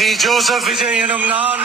C Joseph Vijay எனும் நான்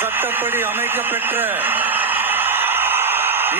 சட்டப்படி அமைக்கப்பெற்ற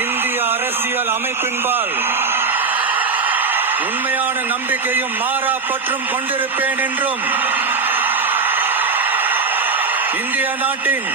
இந்திய அரசியல் அமைப்பின்பால் உண்மையான நம்பிக்கையும் மாறா பற்றும் கொண்டிருப்பேன் என்றும் இந்திய நாட்டின்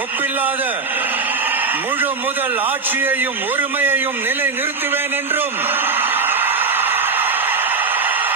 ஒப்பில்லாத முழு முதல் ஆட்சியையும் ஒருமையையும் நிலை நிறுத்துவேன் என்றும்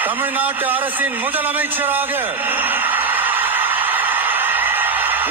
தமிழ்நாட்டு அரசின் முதலமைச்சராக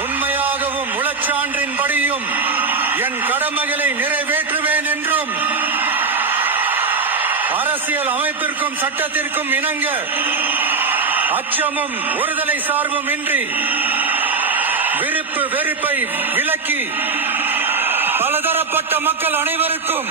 உண்மையாகவும் உளச்சான்றின்படியும் என் கடமைகளை நிறைவேற்றுவேன் என்றும் அரசியல் அமைப்பிற்கும் சட்டத்திற்கும் இணங்க அச்சமும் ஒருதலை சார்பும் இன்றி விருப்பு வெறுப்பை விலக்கி பலதரப்பட்ட மக்கள் அனைவருக்கும்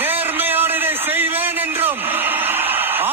நேர்மையானதை செய்வேன் என்றும்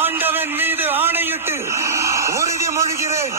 ஆண்டவன் மீது ஆணையிட்டு உறுதிமொழிகிறேன்.